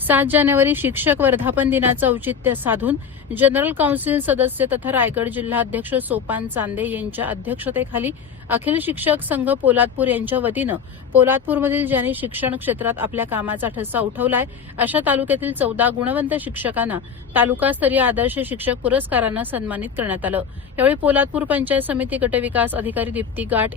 7 जानेवारी शिक्षक वर्धापन दिनाचं औचित्य साधून जनरल काउन्सिल सदस्य तथा रायगड जिल्हाध्यक्ष सोपान चांदे यांच्या अध्यक्षतेखाली अखिल शिक्षक संघ पोलादपूर यांच्या वतीनं पोलादपूरमधील ज्यांनी शिक्षण क्षेत्रात आपल्या कामाचा ठसा उठवलाय अशा तालुक्यातील 14 गुणवंत शिक्षकांना तालुकास्तरीय आदर्श शिक्षक पुरस्कारानं सन्मानित करण्यात आलं। यावेळी पोलादपूर पंचायत समिती गटविकास अधिकारी दीप्ती गाठ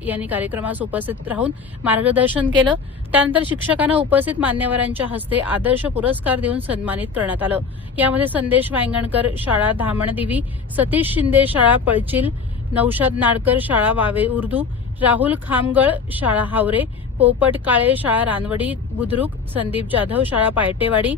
यांनी कार्यक्रमास उपस्थित राहून मार्गदर्शन केलं। त्यानंतर शिक्षकांना उपस्थित मान्यवरांच्या हस्ते आदर्श पुरस्कार देऊन सन्मानित करण्यात आलं। यामध्ये संदेश वांगणकर शाळा धामणदिवी, सतीश शिंदे शाळा पळचिल, नौशाद नाडकर शाळा वावे उर्दू, राहुल खामगळ शाळा हावरे, पोपट काळे शाळा रानवडी बुद्रुक, संदीप जाधव शाळा पायटेवाडी,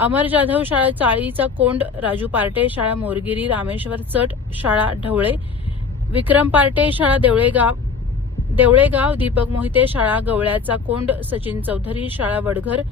अमर जाधव शाळा चाळीचा कोंड, राजू पार्टे शाळा मोरगिरी, रामेश्वर चट शाळा ढवळे, विक्रम पार्टे शाळा देवळेगाव, दीपक मोहिते शाळा गवळ्याचा कोंड, सचिन चौधरी शाळा वडघर,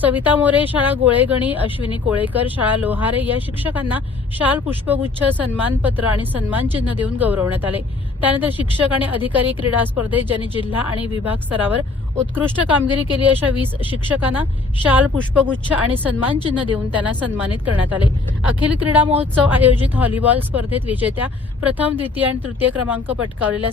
सविता मोरे शाळा गोळेगणी, अश्विनी कोळेकर शाळा लोहारे या शिक्षकांना शाल, पुष्पगुच्छ, सन्मानपत्र आणि सन्मानचिन्ह देऊन गौरवण्यात आले। त्यानंतर शिक्षक आणि अधिकारी क्रीडा स्पर्धेत ज्यांनी जिल्हा आणि विभाग स्तरावर उत्कृष्ट कामगिरी केली अशा 20 शिक्षकांना शाल, पुष्पगुच्छ आणि सन्मानचिन्ह देऊन त्यांना सन्मानित करण्यात आले। अखिल क्रीडा महोत्सव आयोजित व्हॉलीबॉल स्पर्धेत विजेत्या प्रथम, द्वितीय आणि तृतीय क्रमांक पटकावलेल्या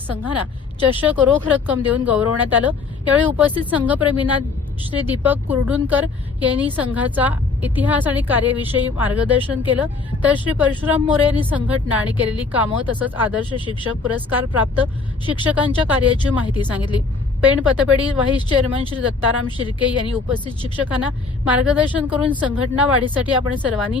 संघांना चषक, रोख रक्कम देऊन गौरवण्यात आलं। यावेळी उपस्थित संघप्रेमींना श्री दीपक कुर्डुनकर यांनी संघाचा इतिहास आणि कार्याविषयी मार्गदर्शन केलं, तर श्री परशुराम मोरे यांनी संघटना आणि केलेली कामं तसंच आदर्श शिक्षक पुरस्कार प्राप्त शिक्षकांच्या कार्याची माहिती सांगितली। पेण पतपेढी व्हाईस चेअरमन श्री दत्ताराम शिर्के यांनी उपस्थित शिक्षकांना मार्गदर्शन करून संघटना वाढीसाठी आपण सर्वांनी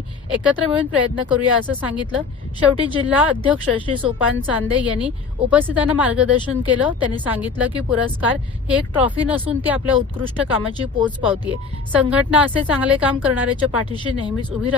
एकत्र मिळून प्रयत्न करूया असं सांगितलं। शेवटी जिल्हा अध्यक्ष श्री सोपान चांदे यांनी उपस्थितांना मार्गदर्शन केलं। त्यांनी सांगितलं की पुरस्कार हे एक ट्रॉफी नसून ती आपल्या उत्कृष्ट कामाची पोच पावतीये। संघटना असे चांगले काम करणाऱ्याच्या पाठीशी नेहमीच उभी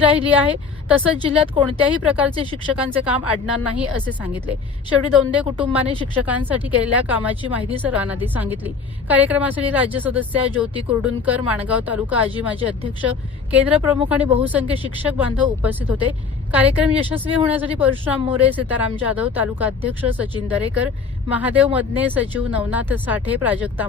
राहिली आहे। तसंच जिल्ह्यात कोणत्याही प्रकारचे शिक्षकांचे काम अडणार नाही असे सांगितले। शेवटी दोंदे कुटुंबाने शिक्षकांसाठी केलेल्या कामाची माहिती सर्वांना सांगितली। कार्यक्रमासाठी राज्य सदस्य ज्योती कुर्डुनकर, माणगाव तालुका आजी माजी अध्यक्ष, केंद्र प्रमुख आणि बहुसंख्य शिक्षक बांधव उपस्थित होते। कार्यक्रम यशस्वी होण्यासाठी परशुराम मोरे, सीताराम जाधव, तालुका अध्यक्ष सचिन दरेकर, महादेव मदने, सचिव नवनाथ साठे, प्राजक्ता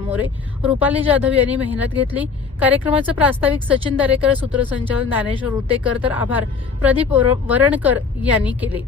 मोरे, रुपाली जाधव यांनी मेहनत घेतली। कार्यक्रमाचं प्रास्ताविक सचिन दरेकर, सूत्रसंचालन ज्ञानेश्वर रुतेकर तर आभार प्रदीप वरणकर यांनी केले।